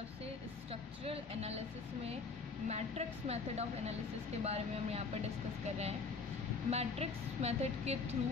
तरफ से structural analysis में मैट्रिक्स मेथड ऑफ एनालिसिस के बारे में हम यहाँ पर डिस्कस कर रहे हैं। मैट्रिक्स मेथड के थ्रू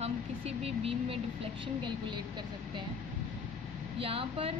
हम किसी भी बीम में डिफ्लेक्शन कैलकुलेट कर सकते हैं। यहाँ पर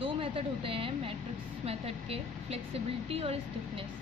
दो मेथड होते हैं मैट्रिक्स मेथड के, फ्लेक्सिबिलिटी और स्टिफनेस।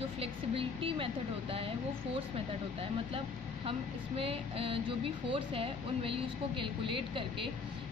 जो फ्लेक्सिबिलिटी मेथड होता है वो फोर्स मेथड होता है, मतलब हम इसमें जो भी फोर्स है उन वैल्यूज़ को कैलकुलेट करके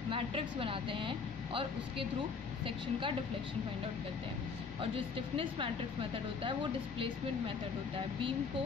मैट्रिक्स बनाते हैं और उसके थ्रू सेक्शन का डिफ्लेक्शन फाइंड आउट करते हैं। और जो स्टिफनेस मैट्रिक्स मेथड होता है वो डिस्प्लेसमेंट मेथड होता है। बीम को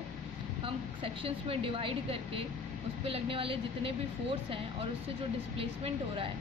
हम सेक्शंस में डिवाइड करके उस पर लगने वाले जितने भी फोर्स हैं और उससे जो डिस्प्लेसमेंट हो रहा है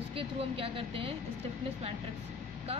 उसके थ्रू हम क्या करते हैं, स्टिफनेस मैट्रिक्स का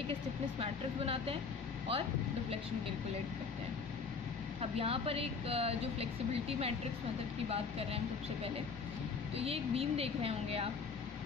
एक स्टिफनेस मैट्रिक्स बनाते हैं और डिफ्लेक्शन कैलकुलेट करते हैं। अब यहाँ पर एक जो फ्लेक्सिबिलिटी मैट्रिक्स मेथड की बात कर रहे हैं हम सबसे पहले, तो ये एक बीम देख रहे होंगे आप।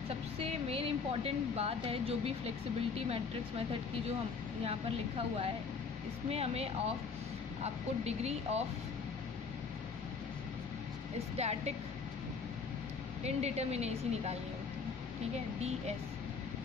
सबसे मेन इम्पॉर्टेंट बात है जो भी फ्लेक्सिबिलिटी मैट्रिक्स मेथड की जो हम यहाँ पर लिखा हुआ है, इसमें हमें आपको डिग्री ऑफ स्टैटिक इनडिटर्मिनेसी निकालनी होती है, ठीक है, DS।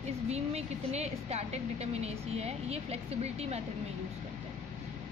इस बीम में कितने स्टैटिक डिटर्मिनेसी है ये फ्लेक्सिबिलिटी मेथड में यूज़ करते हैं।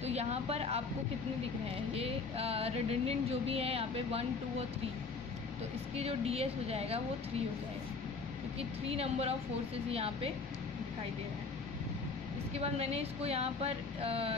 तो यहाँ पर आपको कितने दिख रहे हैं, ये रिडंडेंट जो भी है यहाँ पे 1, 2 और 3, तो इसकी जो DS हो जाएगा वो 3 हो जाएगा, क्योंकि 3 नंबर ऑफ फोर्सेस यहाँ पे दिखाई दे रहा है। इसके बाद मैंने इसको यहाँ पर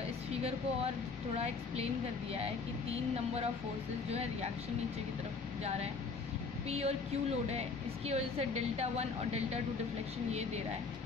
इस फिगर को और थोड़ा एक्सप्लेन कर दिया है कि 3 नंबर ऑफ फोर्सेस जो है रिएक्शन नीचे की तरफ जा रहे हैं। P और Q लोड है, इसकी वजह से Δ1 और Δ2 डिफ्लेक्शन ये दे रहा है।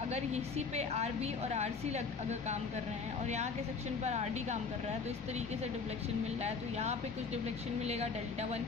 अगर इसी पे RB और RC अगर काम कर रहे हैं और यहाँ के सेक्शन पर RD काम कर रहा है तो इस तरीके से डिफ्लेक्शन मिल रहा है। तो यहाँ पे कुछ डिफ्लेक्शन मिलेगा Δ1,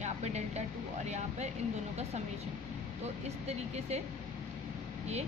यहाँ पे Δ2 और यहाँ पर इन दोनों का समेशन। तो इस तरीके से ये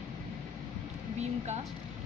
बीम का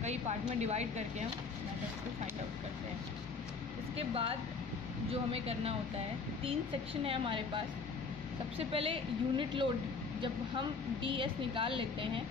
कई पार्ट में डिवाइड करके हम मेथड को फाइंड आउट करते हैं। इसके बाद जो हमें करना होता है, 3 सेक्शन है हमारे पास। सबसे पहले यूनिट लोड, जब हम DS निकाल लेते हैं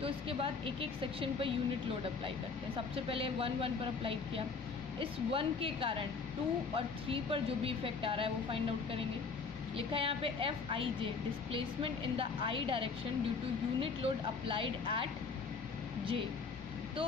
तो इसके बाद एक एक section per unit load apply करते हैं। सबसे पहले 1 पर अप्लाई किया, इस 1 के कारण 2 और 3 पर जो भी इफेक्ट आ रहा है वो फाइंड आउट करेंगे। लिखा है यहाँ पे FIJ, displacement in the I direction due to unit load applied at J। तो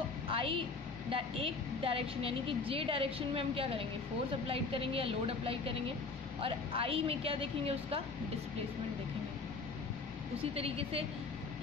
एक डायरेक्शन यानी कि J डायरेक्शन में हम क्या करेंगे, फोर्स अप्लाइड करेंगे या लोड अप्लाई करेंगे, और I में क्या देखेंगे, उसका डिस्प्लेसमेंट देखेंगे। उसी तरीके से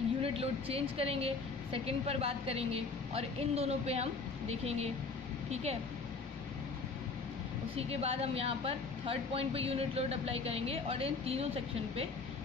यूनिट लोड चेंज करेंगे, सेकंड पर बात करेंगे और इन दोनों पे हम देखेंगे, ठीक है। उसी के बाद हम यहाँ पर थर्ड पॉइंट पे यूनिट लोड अप्लाई करेंगे और इन तीनों सेक्शन पे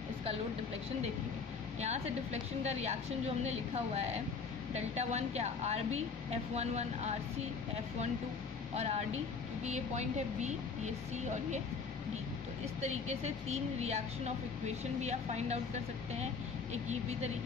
इसका लोड डिफ्लेक्शन देखेंगे। यहाँ से डिफ्लेक्शन का रिएक्शन जो हमने लिखा हुआ है, Δ1 क्या, RB, F11, RC, F12 और RD, क्योंकि ये पॉइंट है B, ये C और ये D। तो इस तरीके से 3 रिएक्शन ऑफ इक्वेशन भी आप फाइंड आउट कर सकते हैं। एक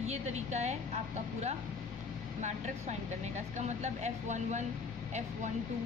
ये तरीका है आपका पूरा मैट्रिक्स फाइंड करने का। इसका मतलब F11, F12,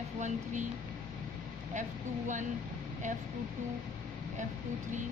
F13, F21, F22, F23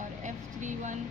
और F31,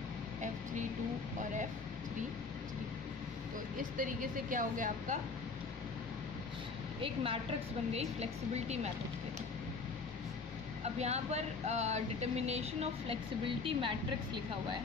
F32 और F33। तो इस तरीके से क्या हो गया, आपका एक मैट्रिक्स बन गई फ्लेक्सिबिलिटी मेथड के। अब यहाँ पर डिटर्मिनेशन ऑफ फ्लेक्सिबिलिटी मैट्रिक्स लिखा हुआ है,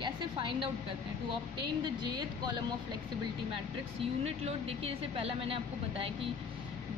कैसे फाइंड आउट करते हैं। To obtain the jth column of flexibility matrix, unit load. देखिए जैसे पहला मैंने आपको बताया कि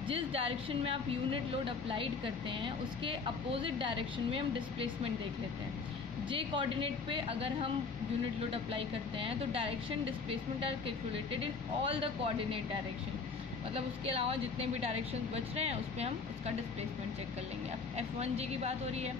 जिस डायरेक्शन में आप यूनिट लोड अप्लाइड करते हैं उसके अपोजिट डायरेक्शन में हम डिस्प्लेसमेंट देख लेते हैं। J कोऑर्डिनेट पे अगर हम यूनिट लोड अप्लाई करते हैं तो direction displacement are calculated in all the coordinate direction, मतलब उसके अलावा जितने भी डायरेक्शंस बच रहे हैं उस पर हम उसका डिस्प्लेसमेंट चेक कर लेंगे। अब F1J की बात हो रही है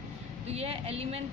तो यह एलिमेंट,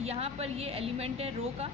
यहाँ पर ये एलिमेंट है रो का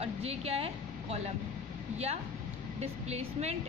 और J क्या है, कॉलम है। या डिस्प्लेसमेंट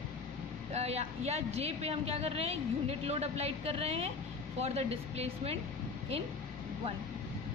या J पे हम क्या कर रहे हैं, यूनिट लोड अप्लाइड कर रहे हैं फॉर द डिस्प्लेसमेंट इन 1।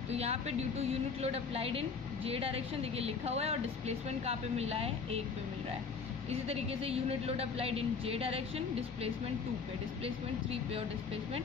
तो यहाँ पे due to unit load applied in J direction, देखिए लिखा हुआ है, और डिस्प्लेसमेंट कहाँ पे मिल रहा है, 1 पे मिल रहा है। इसी तरीके से unit load applied in J direction, displacement 2 पे, डिस्प्लेसमेंट 3 पे और डिस्प्लेसमेंट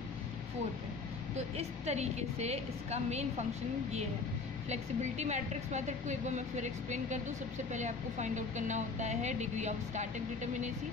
4 पे। तो इस तरीके से इसका मेन फंक्शन ये है। फ्लेक्सिबिलिटी मैट्रिक्स मेथड को एक बार मैं फिर एक्सप्लेन कर दूँ। सबसे पहले आपको फाइंड आउट करना होता है डिग्री ऑफ स्टैटिक डिटर्मिनेसी।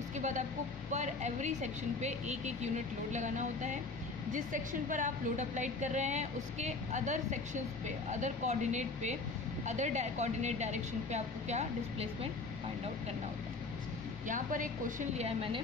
उसके बाद आपको पर एवरी सेक्शन पे एक यूनिट लोड लगाना होता है। जिस सेक्शन पर आप लोड अप्लाइड कर रहे हैं उसके अदर सेक्शंस पे, अदर कोऑर्डिनेट पे, अदर कोऑर्डिनेट डायरेक्शन पे आपको क्या डिस्प्लेसमेंट फाइंड आउट करना होता है। यहाँ पर एक क्वेश्चन लिया है मैंने,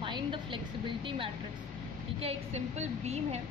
फाइंड द फ्लेक्सिबिलिटी मैट्रिक्स। ठीक है, एक सिंपल बीम है,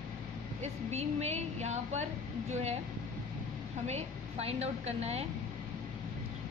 इस बीम में यहाँ पर जो है हमें फाइंड आउट करना है।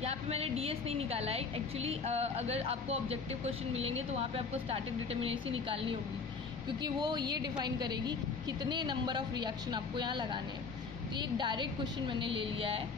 यहाँ पे मैंने डीएस नहीं निकाला है एक्चुअली। अगर आपको ऑब्जेक्टिव क्वेश्चन मिलेंगे तो वहाँ पे आपको स्टैटिक डिटर्मिनेसी निकालनी होगी, क्योंकि वो ये डिफाइन करेगी कितने नंबर ऑफ रिएक्शन आपको यहाँ लगाने हैं। तो ये एक डायरेक्ट क्वेश्चन मैंने ले लिया है।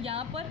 यहाँ पर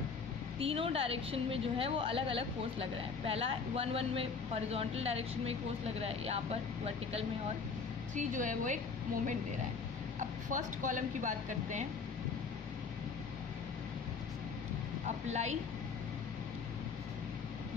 तीनों डायरेक्शन में जो है वो अलग अलग फोर्स लग रहा है। पहला 1 में हॉरिजॉन्टल डायरेक्शन में एक फोर्स लग रहा है, यहाँ पर वर्टिकल में, और 3 जो है वो एक मोमेंट दे रहा है। अब फर्स्ट कॉलम की बात करते हैं, अप्लाई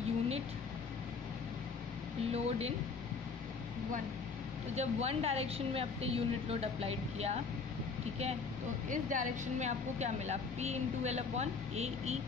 यूनिट लोड इन 1। तो जब 1 डायरेक्शन में आपने यूनिट लोड अप्लाइड किया, ठीक है, तो इस डायरेक्शन में आपको क्या मिला, P इंटू एल अपॉन ए ई।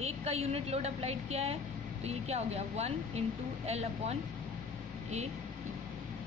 एक का यूनिट लोड अप्लाइड किया है तो ये क्या हो गया, 1 इंटू एल अपॉन ए ई।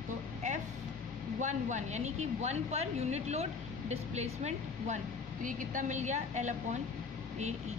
तो F11 यानी कि 1 पर यूनिट लोड डिस्प्लेसमेंट 1, तो ये कितना मिल गया, एल अपॉन ए ई।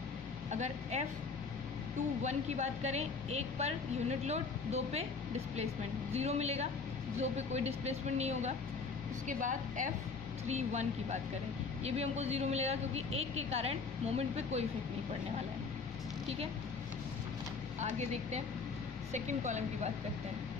अगर F21 की बात करें, 1 पर यूनिट लोड, 2 पे डिस्प्लेसमेंट, 0 मिलेगा, 2 पे कोई डिस्प्लेसमेंट नहीं होगा। उसके बाद F31 की बात करें, ये भी हमको 0 मिलेगा, क्योंकि 1 के कारण मोमेंट पे कोई इफेक्ट नहीं पड़ने वाला है। ठीक है, आगे देखते हैं, सेकंड कॉलम की बात करते हैं।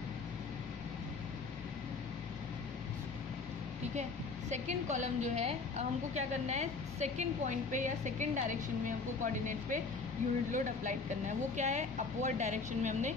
ठीक है, सेकंड कॉलम जो है, अब हमको क्या करना है, सेकंड पॉइंट पे या सेकंड डायरेक्शन में हमको कोऑर्डिनेट पे यूनिट लोड अप्लाई करना है। वो क्या है, अपवर्ड डायरेक्शन में हमने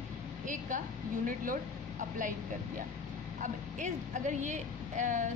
1 का यूनिट लोड अप्लाई कर दिया। अब अगर ये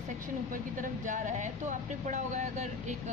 सेक्शन ऊपर की तरफ जा रहा है, तो आपने पढ़ा होगा, अगर एक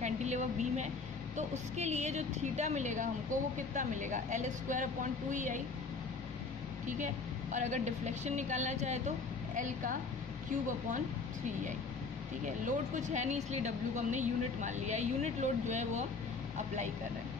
कैंटिलीवर बीम है तो उसके लिए जो थीटा मिलेगा हमको, वो कितना मिलेगा, L² अपॉन 2EI। ठीक है, और अगर डिफ्लेक्शन निकालना चाहे तो L का क्यूब अपॉन 3EI। ठीक है, लोड कुछ है नहीं, इसलिए W को हमने यूनिट मान लिया है। यूनिट लोड जो है वो हम अप्लाई कर रहे हैं।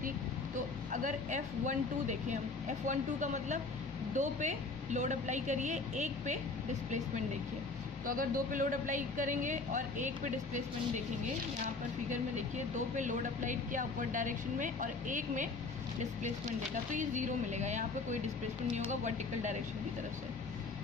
ठीक, तो अगर F12 देखें हम, F12 का मतलब 2 पे लोड अप्लाई करिए, 1 पे डिस्प्लेसमेंट देखिए। तो अगर 2 पे लोड अप्लाई करेंगे और 1 पे डिस्प्लेसमेंट देखेंगे, यहाँ पर फिगर में देखिए, 2 पे लोड अप्लाइड किया अपवर्ड डायरेक्शन में और 1 में डिस्प्लेसमेंट देखा, तो ये 0 मिलेगा, यहाँ पर कोई डिस्प्लेसमेंट नहीं होगा वर्टिकल डायरेक्शन की तरफ से।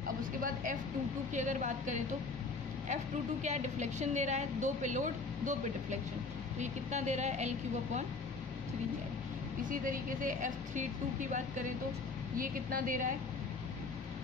अब उसके बाद F22 की अगर बात करें तो F22 क्या है, डिफ्लेक्शन दे रहा है, 2 पे लोड, 2 पे डिफ्लेक्शन, तो ये कितना दे रहा है, L³ अपॉन 3EI। इसी तरीके से F32 की बात करें तो ये कितना दे रहा है।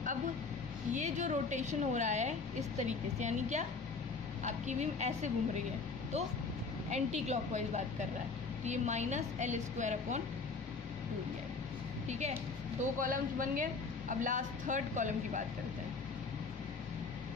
अब ये जो रोटेशन हो रहा है इस तरीके से, यानी क्या, आपकी बीम ऐसे घूम रही है, तो एंटी क्लॉकवाइज बात कर रहा है, तो ये -L² अपॉन 2EI। ठीक है, 2 कॉलम्स बन गए। अब लास्ट थर्ड कॉलम की बात करते हैं।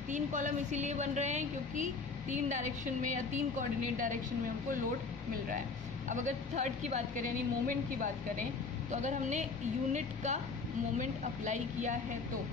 3 कॉलम इसीलिए बन रहे हैं क्योंकि 3 डायरेक्शन में या 3 कोऑर्डिनेट डायरेक्शन में हमको लोड मिल रहा है। अब अगर थर्ड की बात करें, यानी मोमेंट की बात करें, तो अगर हमने यूनिट का मोमेंट अप्लाई किया है, तो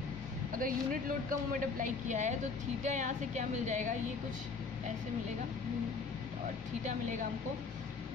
अगर यूनिट लोड का मोमेंट अप्लाई किया है तो थीटा यहाँ से क्या मिल जाएगा, ये कुछ ऐसे मिलेगा, और थीटा मिलेगा हमको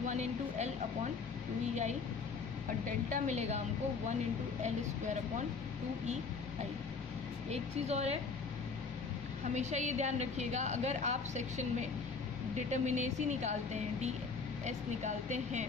1 इंटू एल अपॉन 2EI, और डेल्टा मिलेगा हमको 1 इंटू L² अपॉन 2EI। एक चीज़ और है, हमेशा ये ध्यान रखिएगा, अगर आप सेक्शन में डिटर्मिनेसी निकालते हैं, DS निकालते हैं,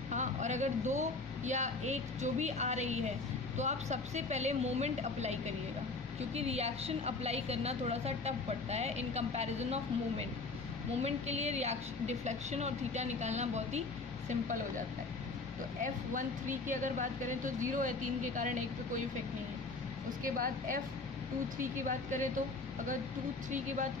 हाँ, और अगर 2 या 1 जो भी आ रही है, तो आप सबसे पहले मोमेंट अप्लाई करिएगा, क्योंकि रिएक्शन अप्लाई करना थोड़ा सा टफ पड़ता है in comparison of moment. Moment के लिए रिएक्शन, डिफ्लेक्शन और थीटा निकालना बहुत ही सिंपल हो जाता है। तो F13 की अगर बात करें तो 0 है, 3 के कारण 1 पे कोई इफेक्ट नहीं है। उसके बाद F23 की बात करें तो, अगर 23 की बात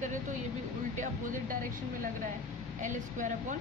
करें तो ये भी उल्टे अपोजिट डायरेक्शन में लग रहा है, L² अपॉन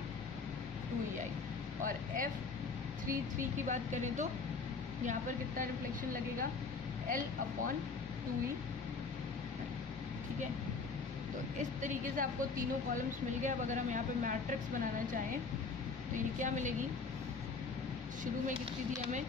2EI। और F33 की बात करें तो यहाँ पर कितना रिफ्लेक्शन लगेगा, L अपॉन 2E। ठीक है, तो इस तरीके से आपको तीनों कॉलम्स मिल गए। अब अगर हम यहाँ पे मैट्रिक्स बनाना चाहें तो ये क्या मिलेगी, शुरू में कितनी थी हमें,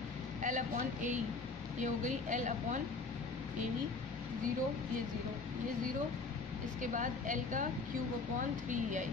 L अपॉन AE, ये हो गई L अपॉन AE, 0, ये 0, ये 0। इसके बाद L का cube upon 3EI,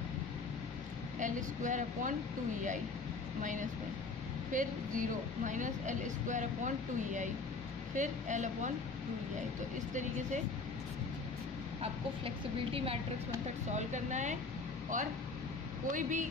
L² upon 2EI minus में, फिर 0 माइनस L² अपॉन 2EI, फिर L अपॉन 2EI। तो इस तरीके से आपको फ्लेक्सिबिलिटी मैट्रिक्स मेथड सॉल्व करना है। और कोई भी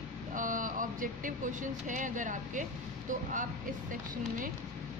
ऑब्जेक्टिव क्वेश्चंस हैं अगर आपके, तो आप इस सेक्शन में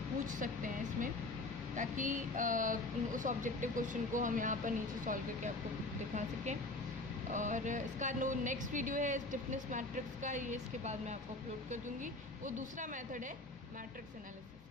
पूछ सकते हैं इसमें, ताकि उस ऑब्जेक्टिव क्वेश्चन को हम यहाँ पर नीचे सॉल्व करके आपको दिखा सकें। और इसका नेक्स्ट वीडियो है स्टिफनेस मैट्रिक्स का, ये इसके बाद मैं आपको अपलोड कर दूँगी। वो दूसरा मेथड है मैट्रिक्स एनालिसिस।